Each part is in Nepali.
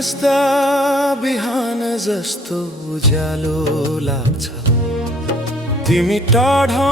हाँस्दा बिहान जस्तो उज्यालो लाग्छ, तिमी टाढा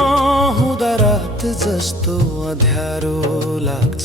हुँदा रात जस्तो अँध्यारो लाग्छ।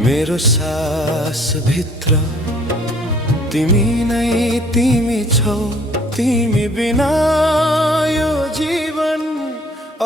मेरो सास भित्र तिमी नै तिमी छौ, तिमी बिना यो जीवन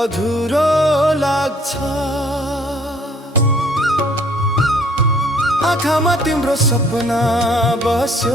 अधुरो लाग्छ। आँखामा तिम्रो सपना बस्यो,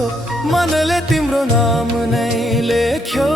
मनले तिम्रो नाम नै लेख्यो।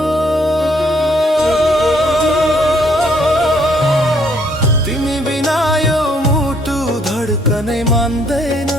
तिमी बिना यो मुटु धड्कनै मान्दैन,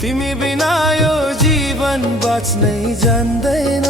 तिमी बिना यो जीवन बाँच्नै जान्दैन।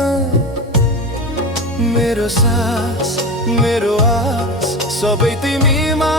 मेरो सास मेरो आस सबै तिमीमा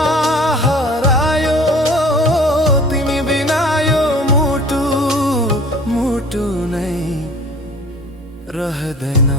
हरायो, तिमी बिना यो मुटु नै रहदैन।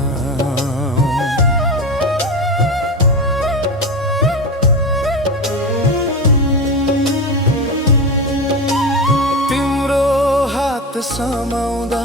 तिम्रो हात समाउँदा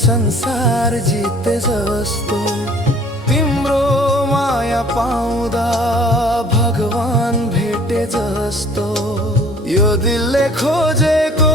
संसार जिते जस्तो, तिम्रो माया पाउँदा भगवान भेटे जस्तो। यो दिलले खोजेको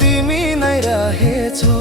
तिमी नै रहेछौ,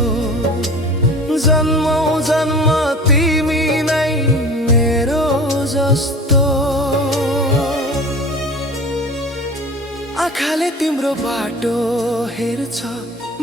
जन्मौ जन्म तिमी नै मेरो जस्तो। आँखाले तिम्रो बाटो हेर्छ,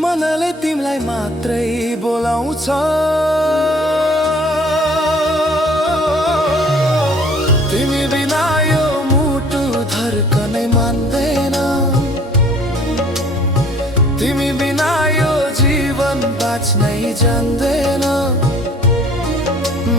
मनले तिमीलाई मात्रै बोलाउँछ। तिमी बिना यो मुटु धड्कनै मान्दैन, तिमी बिना यो जीवन बाँच्नै जान्दैन।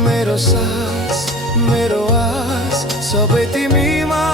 मेरो सास मेरो आस सबै तिमीमा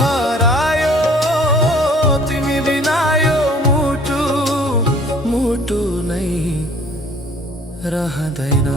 हरायो, तिमी बिना यो मुटु नै रहँदैन।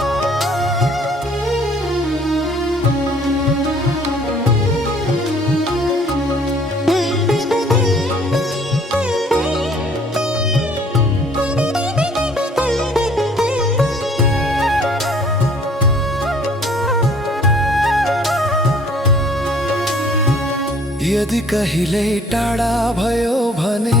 यदि कहिल्यै टाढा भयो भने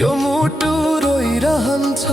यो मुटु रोइरहन्छ,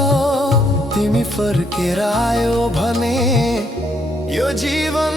तिमी फर्केर आयो भने यो जीवन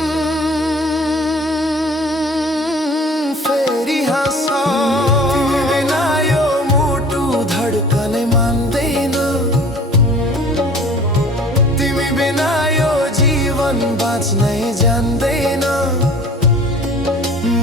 फेरि हाँस्छ। तिमी बिना यो मुटु धड्कनै मान्दैन, तिमी बिना यो जीवन बाँच्नै जान्दैन।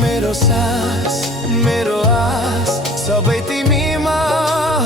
मेरो सास मेरो आस सबै तिमीमा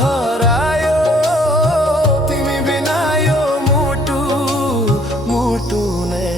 हरायो, तिमी बिना यो मुटु नै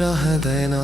रहँदैन।